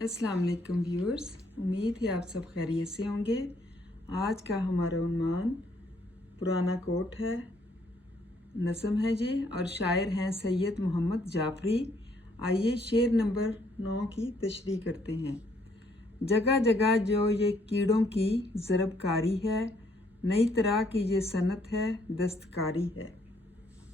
अस्सलाम वालेकुम व्यूअर्स, उम्मीद है आप सब खैरियत से होंगे। आज का हमारा उन्वान पुराना कोट है, नज़म है ये और शायर हैं सैयद मोहम्मद जाफरी। आइए शेर नंबर 9 की तशरीह करते हैं। जगह जगह जो ये कीड़ों की ज़रबकारी है, नई तरह की ये सनत है, दस्तकारी है।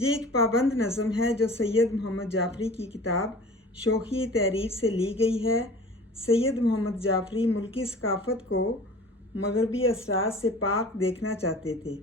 ये एक पाबंद नज़म है जो सैयद मोहम्मद जाफरी की किताब शोखी तहरीर से ली गई है। सैयद मोहम्मद जाफरी मुल्की सकाफ़त को मगरबी असरात से पाक देखना चाहते थे,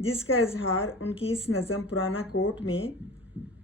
जिसका इजहार उनकी इस नज़म पुराना कोट में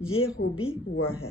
ये खूबी हुआ है।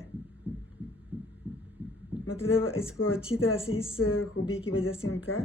मतलब इसको अच्छी तरह से इस खूबी की वजह से उनका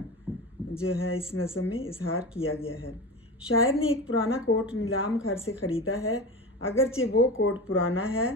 जो है इस नज़म में इजहार किया गया है। शायर ने एक पुराना कोट नीलाम घर से ख़रीदा है। अगरचे वो कोट पुराना है,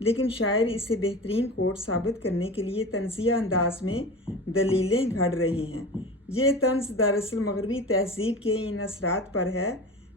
लेकिन शायर इसे बेहतरीन कोट साबित करने के लिए तंज़िया अंदाज में दलीलें घड़ रहे हैं। ये तंज़ दरअसल मगरबी तहज़ीब के इन असरात पर है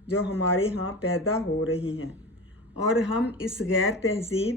जो हमारे यहाँ पैदा हो रहे हैं, और हम इस गैर तहज़ीब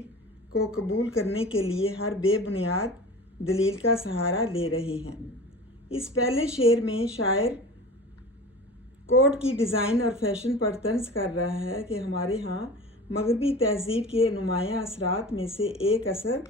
को कबूल करने के लिए हर बेबुनियाद दलील का सहारा ले रहे हैं। इस पहले शेर में शायर कोट की डिज़ाइन और फैशन पर तंज़ कर रहा है कि हमारे यहाँ मगरबी तहज़ीब के नुमायाँ असरात में से एक असर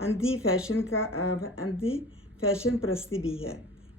अंधी फैशन परस्ती भी है।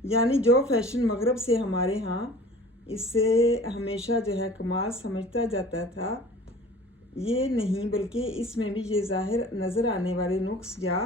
यानी जो फैशन मगरब से हमारे यहाँ इससे हमेशा जो है कमाल समझता जाता था, ये नहीं बल्कि इसमें भी ये ज़ाहिर नज़र आने वाले नुक्स या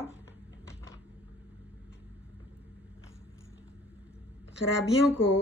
खराबियों को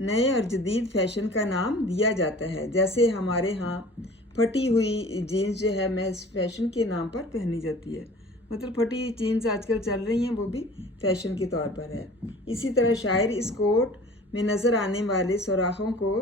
नए और जदीद फैशन का नाम दिया जाता है। जैसे हमारे यहाँ फटी हुई जीन्स जो है महज फैशन के नाम पर पहनी जाती है, मतलब फटी हुई जीन्स आजकल चल रही हैं, वो भी फैशन के तौर पर है। इसी तरह शायर इस कोट में नज़र आने वाले सुराखों को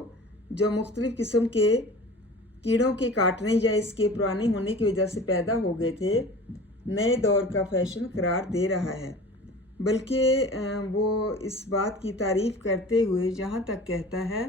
जो मुख्तलिफ़ किस्म के कीड़ों के काटने या इसके पुराने होने की वजह से पैदा हो गए थे, नए दौर का फैशन करार दे रहा है। बल्कि वो इस बात की तारीफ़ करते हुए यहाँ तक कहता है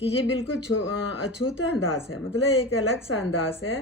कि ये बिल्कुल अछूता अंदाज़ है, मतलब एक अलग सा अंदाज़ है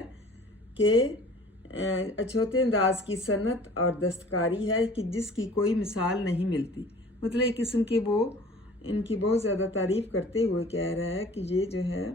कि अछूते अंदाज़ की सनत और दस्तकारी है कि जिसकी कोई मिसाल नहीं मिलती। मतलब एक किस्म की वो इनकी बहुत ज़्यादा तारीफ़ करते हुए कह रहा है कि ये जो है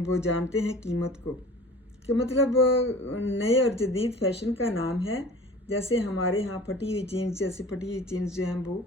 वो जानते हैं कीमत को, कि मतलब नए और जदीद फैशन का नाम है। जैसे हमारे यहाँ फटी हुई जीन्स, जैसे फटी हुई जीन्स जो हैं वो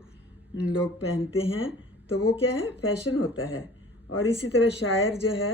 लोग पहनते हैं, तो वो क्या है, फैशन होता है। और इसी तरह शायर जो है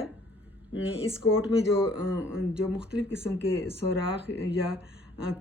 इस कोट में जो मुख्तलिफ़ किस्म के सुराख या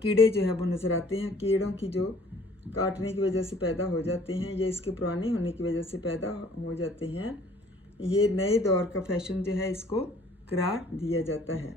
कीड़े जो है वो नज़र आते हैं, कीड़ों की जो काटने की वजह से पैदा हो जाते हैं या इसके पुराने होने की वजह से पैदा हो जाते हैं, ये नए दौर का फैशन जो है इसको करार दिया जाता है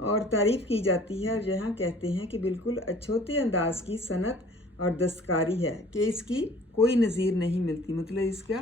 और तारीफ़ की जाती है। और यहाँ कहते हैं कि बिल्कुल अछूते अंदाज की सनत और दस्तकारी है कि इसकी कोई नज़ीर नहीं मिलती। मतलब इसका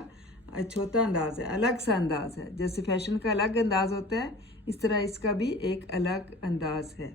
अछूता अंदाज़ है, अलग सा अंदाज़ है। जैसे फैशन का अलग अंदाज़ होता है, इस तरह इसका भी एक अलग अंदाज़ है।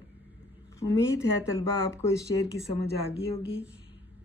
उम्मीद है तलबा आपको इस शेर की समझ आ गई होगी।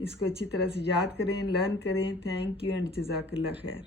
इसको अच्छी तरह से याद करें, लर्न करें। थैंक यू एंड जज़ाकल्लाह खैर।